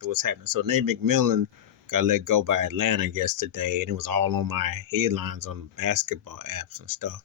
about what's happening. So Nate McMillan got let go by Atlanta yesterday, and it was all on my headlines on basketball apps and stuff.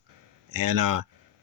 And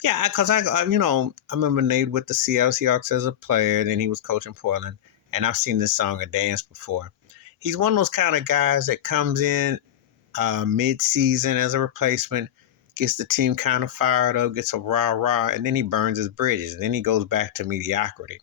yeah, because I remember Nate with the Seattle Seahawks as a player, then he was coaching Portland, and I've seen this song and dance before. He's one of those kind of guys that comes in mid-season as a replacement, gets the team kind of fired up, gets a rah-rah, and then he burns his bridges, and then he goes back to mediocrity.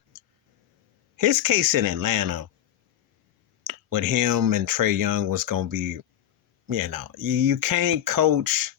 His case in Atlanta with him and Trae Young was going to be, you can't coach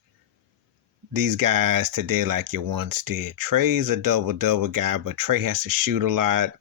these guys today like you once did. Trae's a double-double guy, but Trae has to shoot a lot,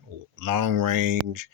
long range.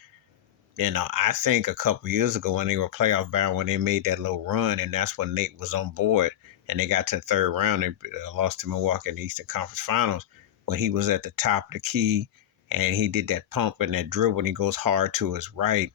I think a couple years ago when they were playoff bound, when they made that little run, and that's when Nate was on board, and they got to the third round, they lost to Milwaukee in the Eastern Conference Finals, when he was at the top of the key, and he did that pump and that dribble, and he goes hard to his right.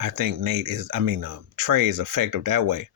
I think Trae is effective that way.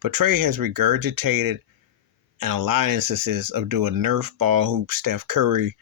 But Trae has regurgitated in a lot of instances of doing Nerf ball hoop Steph Curry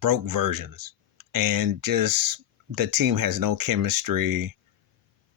broke versions. And just the team has no chemistry.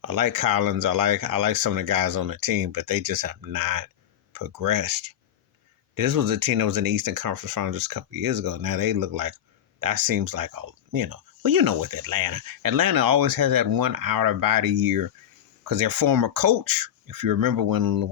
I like Collins. I like some of the guys on the team, but they just have not progressed. This was a team that was in the Eastern Conference Finals just a couple of years ago. Now they look like, that seems like, with Atlanta. Atlanta always has that one out of body year because their former coach, if you remember when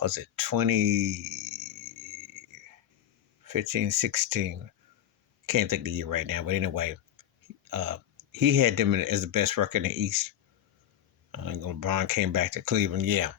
was it 2015, 16? Can't think of the year right now, but anyway, he had them as the best record in the East. LeBron came back to Cleveland, yeah.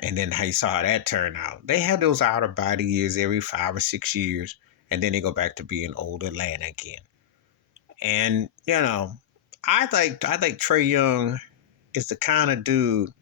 And then how you saw how that turned out. They have those out of body years every 5 or 6 years, and then they go back to being old Atlanta again. And I think Trae Young is the kind of dude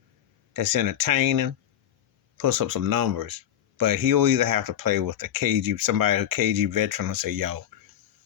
that's entertaining, puts up some numbers, but he'll either have to play with a KG veteran, and say, yo,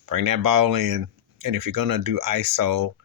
bring that ball in, and if you're gonna do ISO,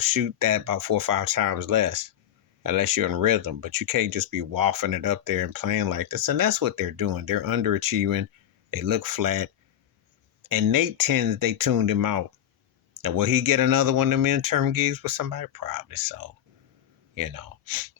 shoot that about 4 or 5 times less, unless you're in rhythm. But you can't just be waffling it up there and playing like this. And that's what they're doing. They're underachieving. They look flat. And they tuned him out. Now, will he get another one of them midterm gigs with somebody? Probably so.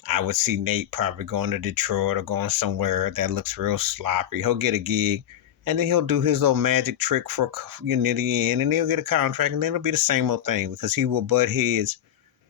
I would see Nate probably going to Detroit or going somewhere that looks real sloppy. He'll get a gig, and then he'll do his little magic trick for near the end, and he'll get a contract, and then it'll be the same old thing because he will butt heads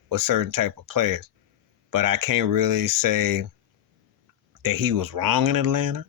with certain type of players. But I can't really say that he was wrong in Atlanta.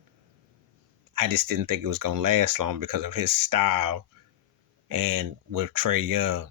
I just didn't think it was going to last long because of his style and with Trae Young.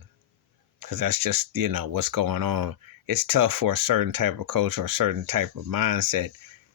Because that's just, what's going on. It's tough for a certain type of coach or a certain type of mindset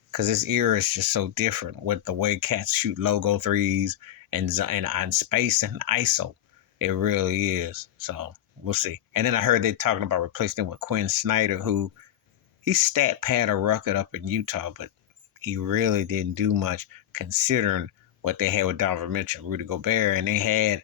because this era is just so different with the way cats shoot logo threes and space and ISO. It really is. So we'll see. And then I heard they talking about replacing him with Quinn Snyder, who he stat pad a record up in Utah, but he really didn't do much considering what they had with Donovan Mitchell, Rudy Gobert, and they had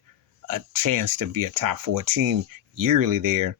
a chance to be a top 4 team yearly there,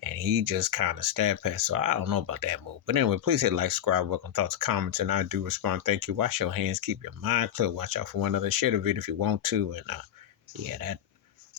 and he just kind of stat pad. So I don't know about that move. But anyway, please hit like, subscribe, welcome thoughts, comments, and I do respond. Thank you. Wash your hands, keep your mind clear. Watch out for one another. Share the video if you want to, and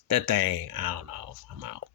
that thing, I don't know. I'm out.